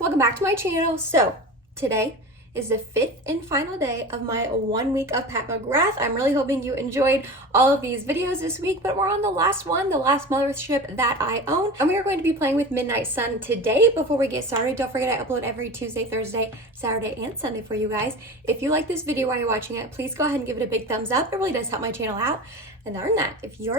welcome back to my channel. So today is the 5th and final day of my 1 week of Pat McGrath. I'm really hoping you enjoyed all of these videos this week, but we're on the last one, the last mothership that I own. And we are going to be playing with Midnight Sun today. Before we get started, don't forget I upload every Tuesday, Thursday, Saturday, and Sunday for you guys. If you like this video while you're watching it, please go ahead and give it a big thumbs up. It really does help my channel out. And other than that, if you're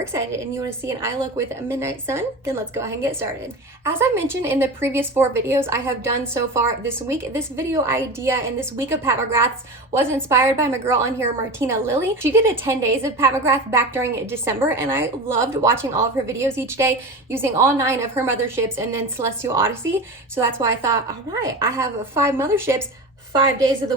excited and you want to see an eye look with Midnight Sun, then let's go ahead and get started. As I mentioned in the previous 4 videos I have done so far this week, this video idea and this week of Pat McGrath's was inspired by my girl on here, Martina Lily. She did a 10 days of Pat McGrath back during December, and I loved watching all of her videos each day using all 9 of her motherships and then Celestial Odyssey. So that's why I thought, all right, I have 5 motherships, 5 days of the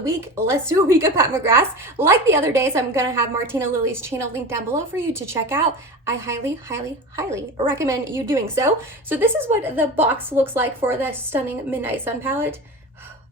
week. Let's do a week of Pat McGrath's. Like the other days, I'm gonna have Martina Lily's channel linked down below for you to check out. I highly recommend you doing so. So this is what the box looks like for the stunning Midnight Sun palette.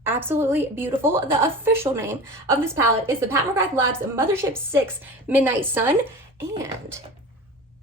Absolutely beautiful. The official name of this palette is the Pat McGrath Labs Mothership 6 Midnight Sun, and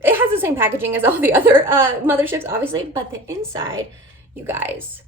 it has the same packaging as all the other motherships, obviously, but the inside, you guys,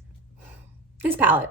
this palette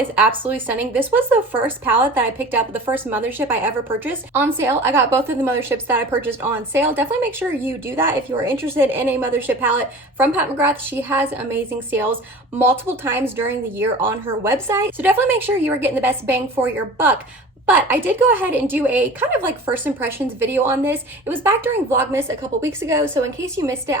is absolutely stunning. This was the first palette that I picked up, the first mothership I ever purchased on sale. I got both of the motherships that I purchased on sale. Definitely make sure you do that if you are interested in a mothership palette from Pat McGrath. She has amazing sales multiple times during the year on her website. So definitely make sure you are getting the best bang for your buck. But I did go ahead and do a kind of like first impressions video on this. It was back during Vlogmas a couple weeks ago, so in case you missed it,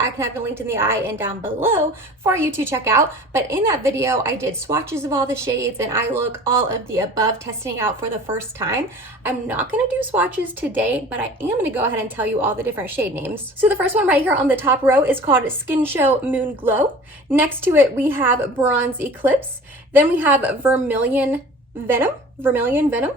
I can have it linked in the eye and down below for you to check out. But in that video, I did swatches of all the shades and eye look, all of the above, testing out for the first time. I'm not gonna do swatches today, but I am gonna go ahead and tell you all the different shade names. So the first one right here on the top row is called Skin Show Moon Glow. Next to it, we have Bronze Eclipse. Then we have Vermilion Venom.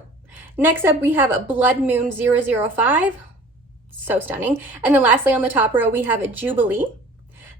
Next up, we have Blood Moon 005, so stunning. And then lastly on the top row, we have Jubilee.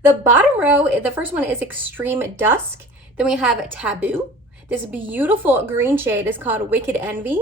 The bottom row, the first one is Extreme Dusk. Then we have Taboo. This beautiful green shade is called Wicked Envy.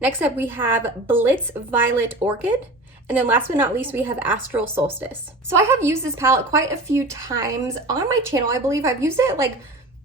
Next up, we have Blitz Violet Orchid. And then last but not least, we have Astral Solstice. So I have used this palette quite a few times on my channel. I believe I've used it like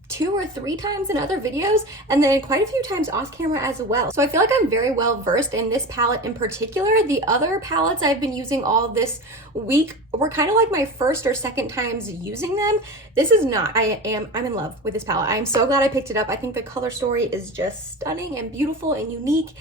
2 or 3 times in other videos, and then quite a few times off camera as well. So I feel like I'm very well versed in this palette in particular. The other palettes I've been using all this week were kind of like my first or second times using them. This is not. I'm in love with this palette. I'm so glad I picked it up. I think the color story is just stunning and beautiful and unique,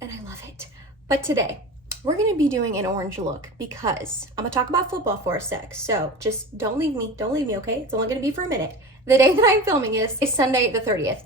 and I love it. But today, we're gonna be doing an orange look because I'm gonna talk about football for a sec. So just don't leave me, okay? It's only gonna be for a minute. The day that I'm filming is Sunday the 30th.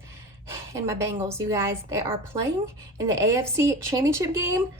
And my Bengals, you guys, they are playing in the AFC Championship game.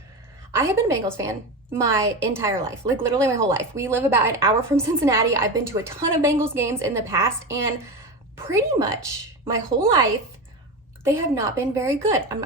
I have been a Bengals fan my entire life, like literally my whole life. We live about an hour from Cincinnati. I've been to a ton of Bengals games in the past, and pretty much my whole life, they have not been very good. I'm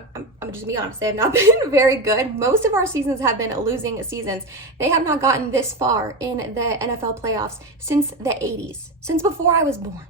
just gonna be honest, they have not been very good. Most of our seasons have been losing seasons. They have not gotten this far in the NFL playoffs since the 80s, since before I was born.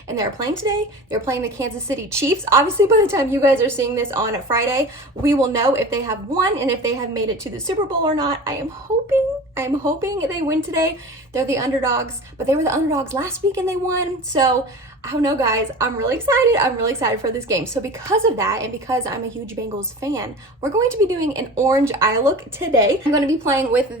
And they're playing today. They're playing the Kansas City Chiefs. Obviously, by the time you guys are seeing this on Friday, we will know if they have won and if they have made it to the Super Bowl or not. I am hoping they win today. They're the underdogs, but they were the underdogs last week and they won. So I don't know, guys. I'm really excited. I'm really excited for this game. So because of that, and because I'm a huge Bengals fan, we're going to be doing an orange eye look today. I'm going to be playing with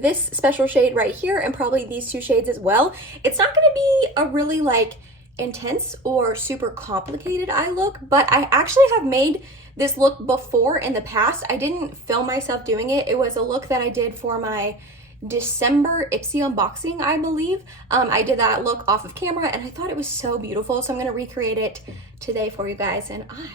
this special shade right here and probably these 2 shades as well. It's not going to be a really like intense or super complicated eye look, but I actually have made this look before in the past. I didn't film myself doing it. It was a look that I did for my December Ipsy unboxing, I believe. I did that look off of camera and I thought it was so beautiful, so I'm going to recreate it today for you guys, and I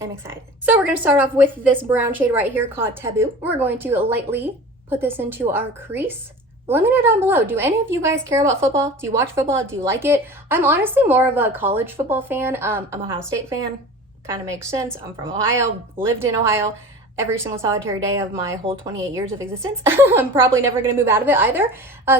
am excited. So we're going to start off with this brown shade right here called Taboo. We're going to lightly put this into our crease. Let me know down below, do any of you guys care about football? Do you watch football? Do you like it? I'm honestly more of a college football fan. I'm an Ohio State fan. Kind of makes sense. I'm from Ohio, lived in Ohio every single solitary day of my whole 28 years of existence. I'm probably never going to move out of it either.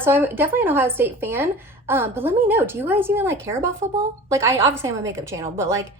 So I'm definitely an Ohio State fan. But let me know, do you guys even like care about football? Like obviously I'm a makeup channel, but like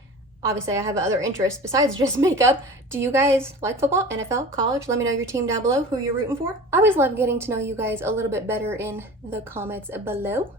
obviously I have other interests besides just makeup. Do you guys like football, NFL, college? Let me know your team down below, who you're rooting for. I always love getting to know you guys a little bit better in the comments below.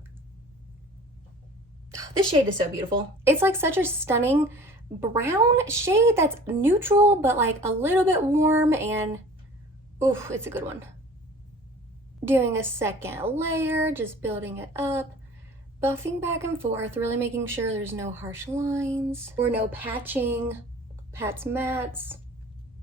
This shade is so beautiful. It's like such a stunning brown shade that's neutral, but like a little bit warm, and ooh, it's a good one. Doing a second layer, just building it up, buffing back and forth, really making sure there's no harsh lines or no patching, pats mats.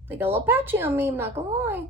They got a little patchy on me, I'm not gonna lie.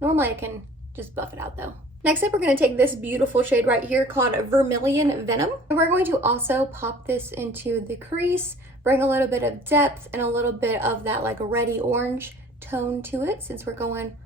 Normally I can just buff it out though. Next up, we're going to take this beautiful shade right here called Vermilion Venom. And we're going to also pop this into the crease, bring a little bit of depth and a little bit of that like reddy orange tone to it, since we're going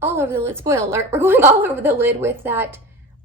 all over the lid. Spoiler alert, we're going all over the lid with that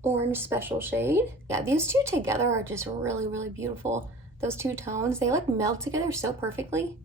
orange special shade. Yeah, these two together are just really, really beautiful. Those two tones, they like melt together so perfectly.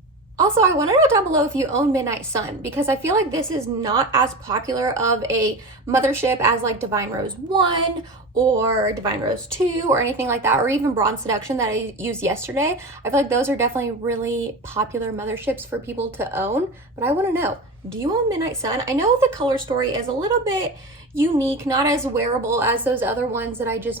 Also, I want to know down below if you own Midnight Sun, because I feel like this is not as popular of a mothership as like Divine Rose 1 or Divine Rose 2 or anything like that, or even Bronze Seduction that I used yesterday. I feel like those are definitely really popular motherships for people to own, but I want to know, do you own Midnight Sun? I know the color story is a little bit unique, not as wearable as those other ones that I just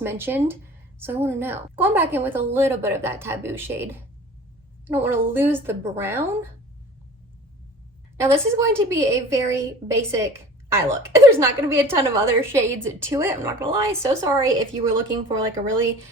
mentioned, so I want to know. Going back in with a little bit of that Taboo shade. I don't want to lose the brown. Now this is going to be a very basic eye look. There's not going to be a ton of other shades to it. I'm not going to lie. So sorry if you were looking for like a really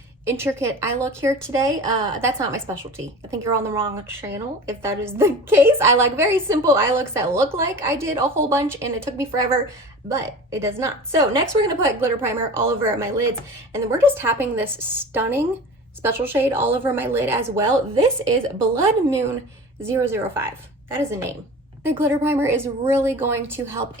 intricate eye look here today. That's not my specialty. I think you're on the wrong channel if that is the case. I like very simple eye looks that look like I did a whole bunch and it took me forever, but it does not. So next we're going to put glitter primer all over my lids, and then we're just tapping this stunning special shade all over my lid as well. This is Blood Moon 005. That is a name. The glitter primer is really going to help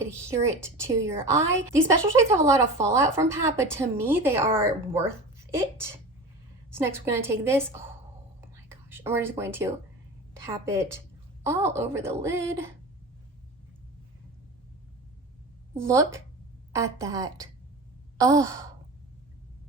adhere it to your eye. These special shades have a lot of fallout from Pat, but to me, they are worth it. So next we're going to take this, oh my gosh, and we're just going to tap it all over the lid. Look at that. Oh.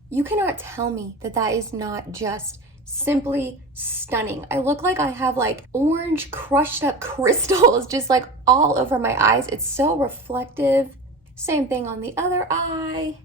You cannot tell me that that is not just simply stunning. I look like I have like orange crushed up crystals just like all over my eyes. It's so reflective. Same thing on the other eye.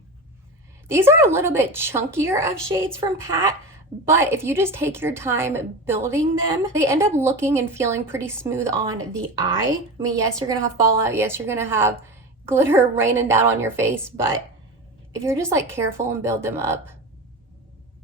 These are a little bit chunkier of shades from Pat, but if you just take your time building them, they end up looking and feeling pretty smooth on the eye. I mean, yes, you're gonna have fallout. Yes, you're gonna have glitter raining down on your face, but if you're just like careful and build them up,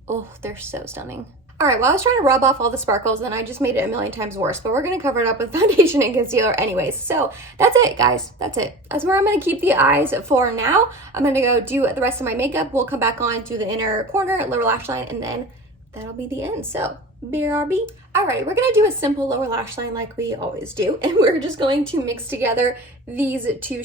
oh, they're so stunning. All right, well, I was trying to rub off all the sparkles and I just made it a million times worse, but we're gonna cover it up with foundation and concealer anyways. So that's it, guys, that's it. That's where I'm gonna keep the eyes for now. I'm gonna go do the rest of my makeup. We'll come back on, do the inner corner, lower lash line, and then that'll be the end. So BRB. All right, we're gonna do a simple lower lash line like we always do, and we're just going to mix together these two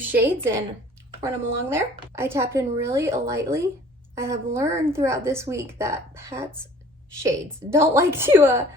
shades and run them along there. I tapped in really lightly. I have learned throughout this week that Pat's shades don't like to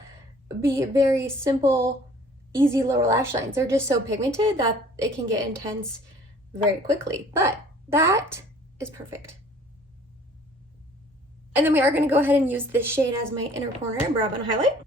be very simple, easy lower lash lines. They're just so pigmented that it can get intense very quickly, but that is perfect. And then we are going to go ahead and use this shade as my inner corner and brow bone highlight.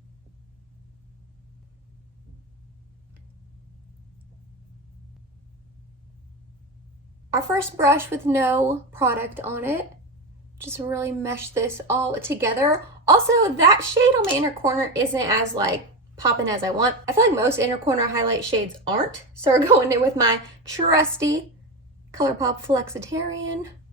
Our first brush with no product on it. Just really mesh this all together. Also, that shade on my inner corner isn't as like popping as I want. I feel like most inner corner highlight shades aren't. So we're going in with my trusty ColourPop Flexitarian.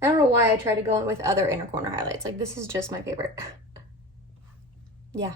I don't know why I try to go in with other inner corner highlights. Like, this is just my favorite. Yeah,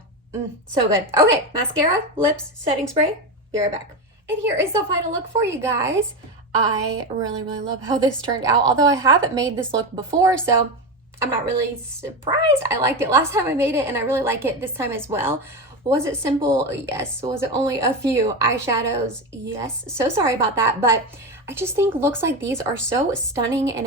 so good. Okay, mascara, lips, setting spray. Be right back. And here is the final look for you guys. I really, really love how this turned out. Although I haven't made this look before, so I'm not really surprised. I liked it last time I made it, and I really like it this time as well. Was it simple? Yes. Was it only a few eyeshadows? Yes. So sorry about that, but I just think looks like these are so stunning and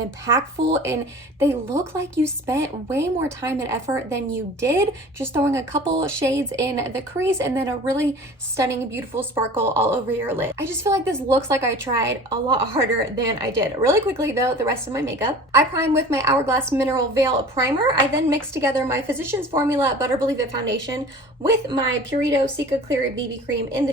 impactful, and they look like you spent way more time and effort than you did just throwing a couple shades in the crease and then a really stunning, beautiful sparkle all over your lid. I just feel like this looks like I tried a lot harder than I did. Really quickly though, the rest of my makeup. I prime with my Hourglass Mineral Veil Primer. I then mix together my Physicians Formula Butter Believe It Foundation with my Purito Cica Clear BB Cream in the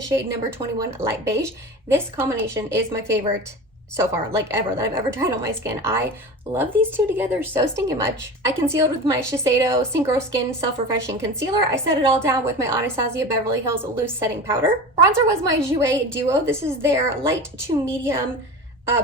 shade number 21 Light Beige. This combination is my favorite so far, like ever, that I've ever tried on my skin. I love these two together so stinking much. I concealed with my Shiseido Synchro Skin Self-Refreshing Concealer. I set it all down with my Anastasia Beverly Hills Loose Setting Powder. Bronzer was my Jouer Duo. This is their light to medium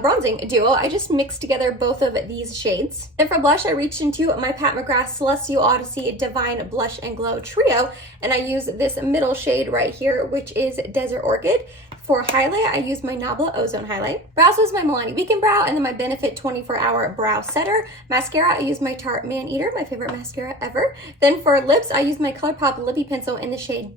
bronzing duo. I just mixed together both of these shades. And for blush, I reached into my Pat McGrath Celestial Odyssey Divine Blush and Glow Trio, and I use this middle shade right here, which is Desert Orchid. For highlight, I used my Nabla Ozone highlight. Brows was my Milani Weekend Brow, and then my Benefit 24-Hour Brow Setter. Mascara, I used my Tarte Man Eater, my favorite mascara ever. Then for lips, I used my ColourPop Lippy Pencil in the shade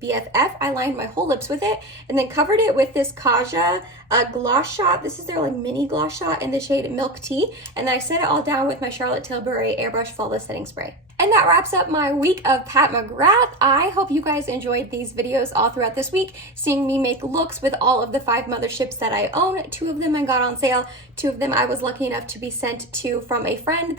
BFF. I lined my whole lips with it, and then covered it with this Kaja gloss shot. This is their like mini gloss shot in the shade Milk Tea, and then I set it all down with my Charlotte Tilbury Airbrush Flawless Setting Spray. And that wraps up my week of Pat McGrath. I hope you guys enjoyed these videos all throughout this week, seeing me make looks with all of the 5 motherships that I own. 2 of them I got on sale. 2 of them I was lucky enough to be sent to from a friend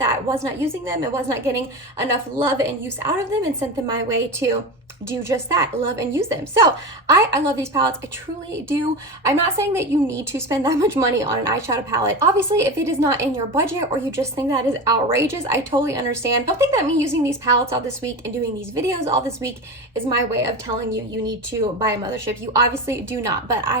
that was not using them and was not getting enough love and use out of them, and sent them my way to do just that, love and use them. So I love these palettes. I truly do. I'm not saying that you need to spend that much money on an eyeshadow palette. Obviously, if it is not in your budget or you just think that is outrageous, I totally understand. Don't think that me using these palettes all this week and doing these videos all this week is my way of telling you you need to buy a Mothership. You obviously do not, but I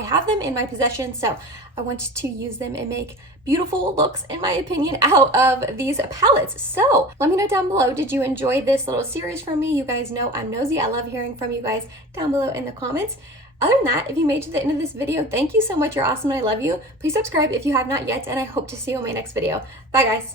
have them in my possession, so I want to use them and make beautiful looks, in my opinion, out of these palettes. So let me know down below, did you enjoy this little series from me? You guys know I'm nosy. I love hearing from you guys down below in the comments. Other than that, if you made it to the end of this video, thank you so much. You're awesome and I love you. Please subscribe if you have not yet, and I hope to see you in my next video. Bye guys.